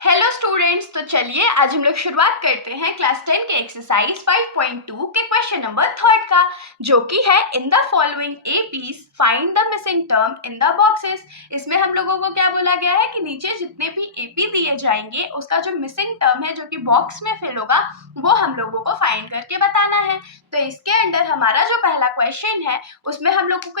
Hello students, तो चलिए आज हम लोग शुरुआत करते हैं क्लास 10 के एक्सरसाइज 5.2 के क्वेश्चन नंबर 3 का, जो कि है in the following APs find the missing term in the boxes. इसमें हम लोगों को क्या बोला गया है कि नीचे जितने भी एपी दिए जाएंगे उसका जो मिसिंग टर्म है जो कि बॉक्स में फिल होगा वो हम लोगों को फाइंड करके बताना है। तो इसके अंदर हमारा जो पहला क्वेश्चन है उसमें हम लोगों को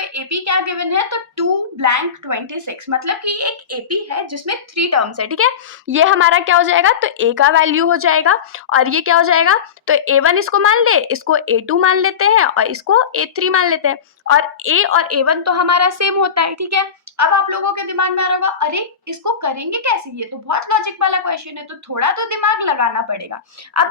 एपी क्या गिवन है, तो 2 ब्लैंक 26, मतलब कि एक एपी है जिसमें 3 टर्म्स है। ठीक है, ये हमारा क्या हो जाएगा, तो ए का वैल्यू हो जाएगा और ये क्या हो जाएगा, तो A1 इसको मान ले, इसको A2 मान लेते हैं और इसको A3 मान लेते हैं और A और A1 तो हमारा सेम होता है। ठीक है, अब आप लोगों के दिमाग में आ रहा होगा अरे इसको करेंगे कैसे, ये तो बहुत लॉजिक वाला क्वेश्चन है, तो थोड़ा तो दिमाग लगाना पड़ेगा। अब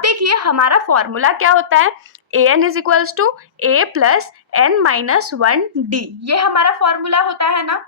देखिए हमारा फॉर्मूला क्या होता है, an is equals to a plus n minus 1d, ये हमारा फॉर्मूला होता है ना।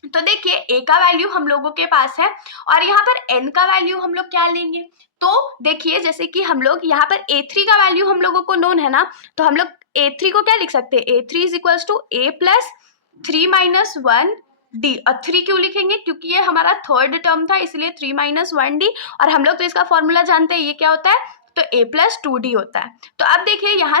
तो देखिए a का वैल्यू हम लोगों के पास है और यहाँ पर n का वैल्यू हम लोग क्या लेंगे, तो देखिए जैसे कि हम लोग यहाँ पर a3 का वैल्यू हम लोगों को नोन है ना, तो हम लोग a3 को क्या लिख सकते हैं, a3 is equals to a plus 3 minus 1d। और 3 क्यों लिखेंगे, क्योंकि ये हमारा थर्ड टर्म था इसलिए 3 माइनस 1d, और हम लोग तो इसका फॉर्मूला जानते हैं ये क्या होता है, तो a प्लस 2d होता है। तो अब देखिए यहाँ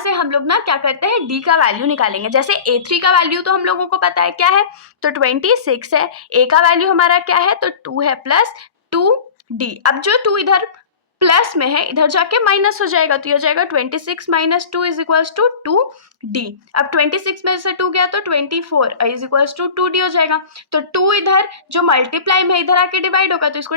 से हम लोग ना क्या करते हैं, d का वैल्यू निकालेंगे। जैसे a3 का वैल्यू तो हम लोगों को पता है क्या है, तो 26 है, a का वैल्यू हमारा क्या है, तो 2 है प्लस 2d। अब जो 2 इधर प्लस में है इधर जाके माइनस हो जाएगा, तो ये हो जाएगा 26 minus 2 is equals to 2d। अब 26 में से 2 गया तो 24 इज इक्वल्स टू 2d हो जाएगा। तो 2 इधर जो मल्टीप्लाई में इधर आके डिवाइड होगा तो इसको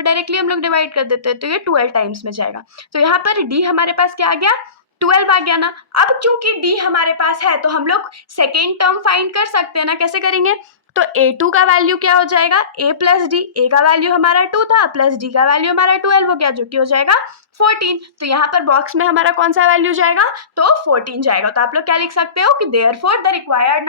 डायरेक्टली हम लोग डिवाइड कर देते हैं, तो ये 12 टाइम्स में जाएगा। तो यहाँ पर d हमारे पास क्या आ गया, 12 आ गया ना। अब क्योंकि d हमारे पास है तो हम लोग सेकेंड टर्म फाइंड कर सकते हैं ना, कैसे करेंगे, तो a2 का वैल्यू क्या हो जाएगा, a प्लस डी, a का वैल्यू हमारा 2 था प्लस d का वैल्यू हमारा 12 हो गया जो कि हो जाएगा 14। तो यहाँ पर बॉक्स में हमारा कौन सा वैल्यू जाएगा, तो 14 जाएगा। तो आप लोग क्या लिख सकते हो कि therefore the required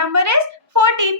number is 14।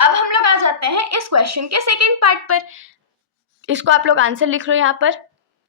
अब हम लोग आ जाते हैं इस क्वेश्चन के सेकेंड पार्ट पर, इसको आप लोग आंसर लिख लो यहाँ पर।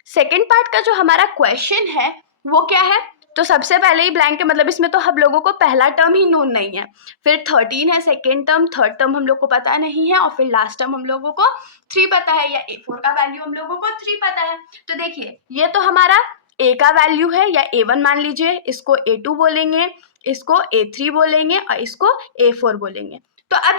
सेकेंड पार्ट का जो हमारा क्वेश्चन है वो क्या है, तो सबसे पहले ही ब्लैंक है, मतलब इसमें तो हम लोगों को पहला टर्म ही नोन नहीं है, फिर 13 है सेकेंड टर्म, थर्ड टर्म हम लोग को पता नहीं है और फिर लास्ट टर्म हम लोगों को 3 पता है, या a4 का वैल्यू हम लोगों को 3 पता है। तो देखिए ये तो हमारा a का वैल्यू है, या a1 मान लीजिए, इसको a2 बोलेंगे, इसको a3 बोलेंगे और इसको a4 बोलेंगे। तो अब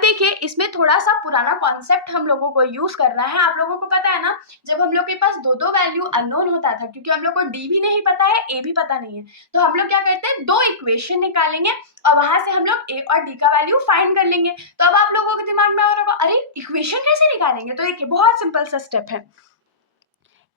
देखिए इसमें थोड़ा सा पुराना कॉन्सेप्ट हम लोगों को यूज करना है। आप लोगों को पता है ना, जब हम लोग के पास दो दो वैल्यू अननोन होता था, क्योंकि हम लोग को डी भी नहीं पता है ए भी पता नहीं है, तो हम लोग क्या करते हैं, दो इक्वेशन निकालेंगे और वहां से हम लोग ए और डी का वैल्यू फाइंड कर लेंगे। तो अब आप लोगों के दिमाग में आ रहा होगा अरे इक्वेशन कैसे निकालेंगे, तो देखिए बहुत सिंपल सा स्टेप है।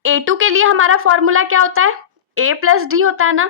a2 के लिए हमारा फॉर्मूला क्या होता है, a प्लस डी होता है ना।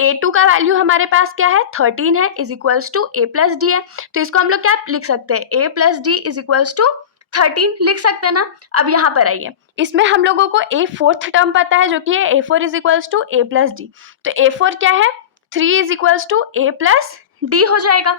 a2 का वैल्यू हमारे पास क्या है, 13 है, is equals to a plus d है, तो इसको हम लोग क्या लिख सकते हैं, a plus d is equals to 13 लिख सकते हैं ना। अब यहाँ पर आइए, इसमें हम लोगों को a फोर्थ टर्म पता है जो कि है a4 is equals to a plus d, तो a4 क्या है, 3 is equals to a plus d हो जाएगा,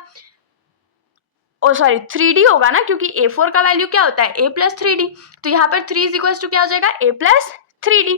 ओ सॉरी 3d होगा ना, क्योंकि a4 का वैल्यू क्या होता है, a प्लस 3d, तो यहाँ पर 3 इज इक्वल्स टू क्या हो जाएगा, a प्लस 3d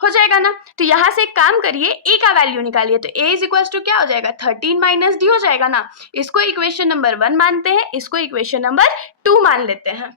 हो जाएगा ना। तो यहाँ से एक काम करिए, a का वैल्यू निकालिए, तो a इज इक्वल्स टू क्या हो जाएगा, 13 माइनस d हो जाएगा ना। इसको इक्वेशन नंबर 1 मानते हैं, इसको इक्वेशन नंबर 2 मान लेते हैं।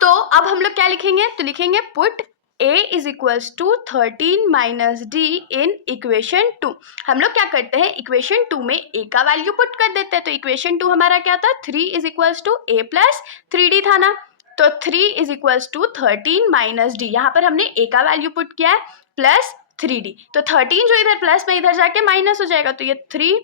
तो अब हम लोग क्या लिखेंगे, तो लिखेंगे put a is equals to 13 minus d in equation 2। हम लोग क्या करते हैं, इक्वेशन 2 में a का वैल्यू पुट कर देते हैं, तो इक्वेशन 2 हमारा क्या था, 3 is equals to a plus 3d था ना, तो 3 is equals to 13 minus d, यहाँ पर हमने a का वैल्यू पुट किया है प्लस 3d, तो 13 जो इधर प्लस में इधर जाके माइनस हो जाएगा, तो ये 3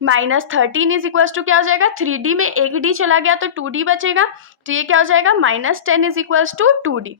माइनस 13 इज इक्वल्स टू क्या हो जाएगा, 3d में एक d चला गया तो 2d बचेगा, तो ये क्या हो जाएगा, minus 10 is equals to 2d।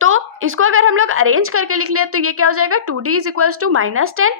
तो इसको अगर हम लोग अरेंज करके लिख ले तो ये क्या हो जाएगा, 2d is equals to minus 10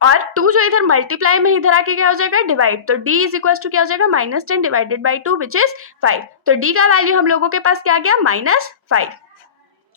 और 2 जो इधर मल्टीप्लाई में इधर आके क्या हो जाएगा, डिवाइड, तो d इज इक्वल्स टू क्या हो जाएगा, minus 10 divided by 2 which is 5। तो d का वैल्यू हम लोगों के पास क्या आ गया, माइनस 5।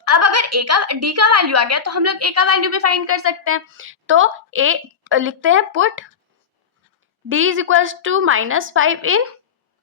अब अगर d का वैल्यू आ गया तो हम लोग a का वैल्यू भी फाइंड कर सकते हैं, तो a लिखते हैं put d is equals to minus 5 in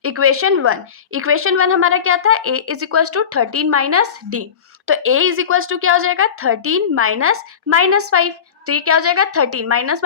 equation one हमारा क्या था, a is equal to 13 minus d, तो a इज इक्वल टू क्या हो जाएगा 13 माइनस 5, तो ये क्या हो जाएगा 13 माइनस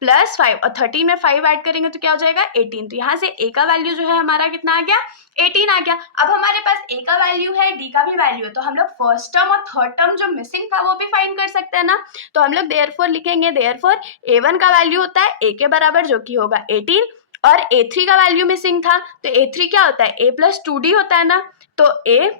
प्लस 5 और 13 में 5 ऐड करेंगे तो क्या हो जाएगा 18, तो यहाँ से a का वैल्यू जो है हमारा कितना आ गया 18 आ गया। अब हमारे पास a का वैल्यू है, d का भी वैल्यू है, तो हम लोग फर्स्ट टर्म और थर्ड टर्म जो मिसिंग था वो भी फाइंड कर सकते हैं ना, तो हम लोग देयरफॉर लिखेंगे, देयरफॉर a1 का वैल्यू होता है a के बराबर जो कि होगा 18 और a3 का वैल्यू मिसिंग था, तो a3 क्या होता है a प्लस 2d होता है ना, तो a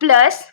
प्लस,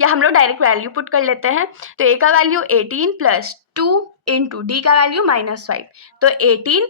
या हम लोग डायरेक्ट वैल्यू पुट कर लेते हैं, तो a का वैल्यू 18 प्लस 2 इंटू डी का वैल्यू -5, तो 18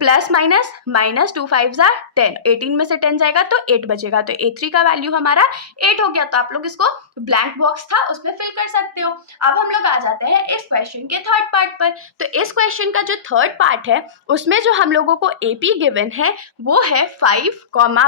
प्लस माइनस 2 5 ज़ा 10, 18 में से 10 जाएगा तो 8 बचेगा, तो a3 का वैल्यू हमारा 8 हो गया। तो आप लोग इसको ब्लैंक बॉक्स था उसमें फिल कर सकते हो। अब हम लोग आ जाते हैं इस क्वेश्चन के थर्ड पार्ट पर। तो इस क्वेश्चन का जो थर्ड पार्ट है उसमें जो हम लोगों को AP गिवन है वो है 5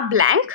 ब्लैंक,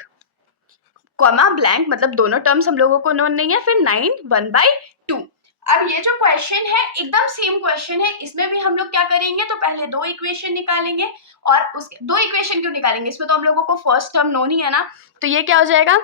मतलब दोनों टर्म्स हम लोगों को नोन नहीं है, फिर 9 1/2। अब ये जो क्वेश्चन है एकदम सेम क्वेश्चन है, इसमें भी हम लोग क्या करेंगे, तो पहले दो इक्वेशन निकालेंगे, और उसके दो इक्वेशन क्यों निकालेंगे, इसमें तो हम लोगों को फर्स्ट टर्म नोन ही है ना, तो ये क्या हो जाएगा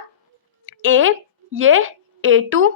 ये A2,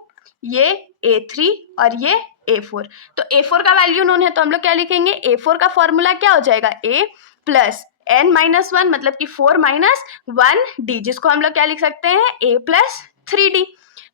ये A3 और ये A4, तो A4 का वैल्यू नोन है तो हम लोग क्या लिखेंगे, A4 का फॉर्मूला क्या हो जाएगा A प्लस n-1, मतलब कि 4 माइनस 1d, जिसको हम लोग क्या लिख सकते हैं a प्लस 3d।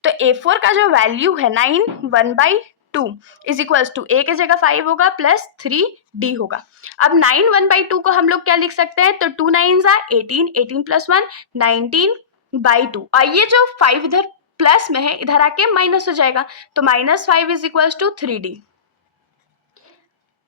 तो A4 का जो वैल्यू है 9 1/2 इज इक्वल्स टू a के जगह 5 होगा प्लस 3d होगा। अब 9 1/2 को हम लोग क्या लिख सकते हैं, तो 2 9 ज़ा 18, 18 प्लस 1 19/2, और ये जो 5 इधर प्लस में है इधर आके माइनस हो जाएगा, तो -5 इज इक्वल्स टू 3d।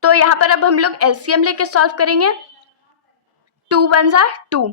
तो यहाँ पर अब हम लोग LCM लेके सॉल्व करेंगे, 2 1 ज़ा 2,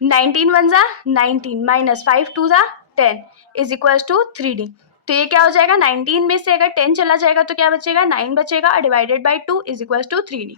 19 1 ज़ा 19 माइनस 5 2 ज़ा 10 इज इक्वल्स टू 3d। तो ये क्या हो जाएगा, 19 में से अगर 10 चला जाएगा तो क्या बचेगा 9 बचेगा, और divided by 2 is equals to 3d।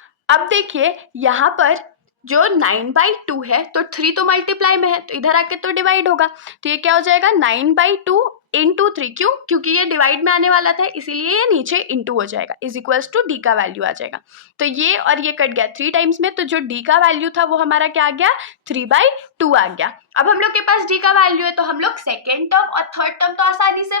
अब देखिए यहाँ पर जो 9/2 है तो 3 तो मल्टीप्लाई में है तो इधर आके तो डिवाइड होगा, तो ये क्या हो जाएगा 9/2 इंटू 3, क्यों, क्योंकि ये डिवाइड में आने वाला था इसीलिए ये नीचे इंटू हो जाएगा, इज इक्वल्स टू डी का वैल्यू आ जाएगा। तो ये और ये कट गया 3 टाइम्स में, तो जो डी का वैल्यू था वो हमारा क्या आ गया 3/2 आ गया। अब हम लोग के पास डी का वैल्यू है तो हम लोग सेकेंड टर्म और थर्ड टर्म तो आसानी से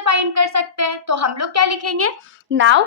फाइंड कर सकते हैं, तो हम लोग क्या लिखेंगे, नाउ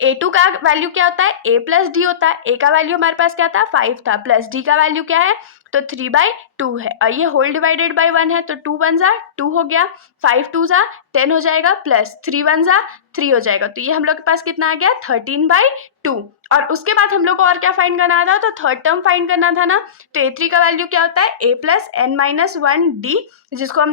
A2 का वैल्यू क्या होता है a प्लस डी होता है, a का वैल्यू हमारे पास क्या था 5 था, प्लस d का वैल्यू क्या है तो 3/2 है, और ये होल डिवाइडेड बाय 1 है, तो 2 1 ज़ा 2 हो गया, 5 2 ज़ा 10 हो जाएगा, प्लस 3 1 ज़ा 3 हो जाएगा, तो ये हम लोग के पास कितना आ गया 13/2। और उसके बाद हम लोग को और क्या फाइंड करना था, तो थर्ड टर्म फाइंड करना था ना, तो A3 का वैल्यू क्या होता है a प्लस n-1d, जिसको हम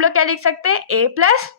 लोग क्या लिख सकते हैं a प्लस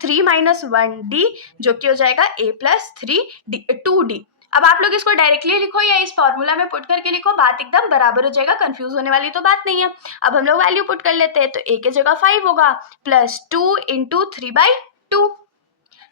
3 माइनस 1d, जो कि हो जाएगा a प्लस 2d। अब आप लोग इसको डायरेक्टली लिखो या इस फॉर्मूला में पुट करके लिखो, बात एकदम बराबर हो जाएगा, कंफ्यूज होने वाली तो बात नहीं है। अब हम लोग वैल्यू पुट कर लेते हैं, तो a के जगह 5 होगा प्लस 2 इंटू 3/2,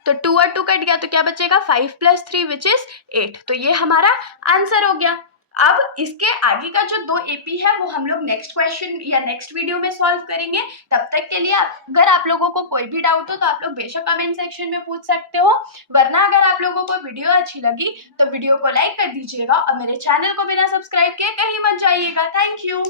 तो 2 और 2 कट गया तो क्या बचेगा 5 प्लस 3 विच इज 8, तो ये हमारा आंसर हो गया। अब इसके आगे का जो दो एपी है वो हम लोग नेक्स्ट क्वेश्चन या नेक्स्ट वीडियो में सॉल्व करेंगे। तब तक के लिए अगर आप लोगों को कोई भी डाउट हो तो आप लोग बेशक कमेंट सेक्शन में पूछ सकते हो, वरना अगर आप लोगों को वीडियो अच्छी लगी तो वीडियो को लाइक कर दीजिएगा और मेरे चैनल को बिना सब्सक्राइब किए कहीं मत जाइएगा। Thank you.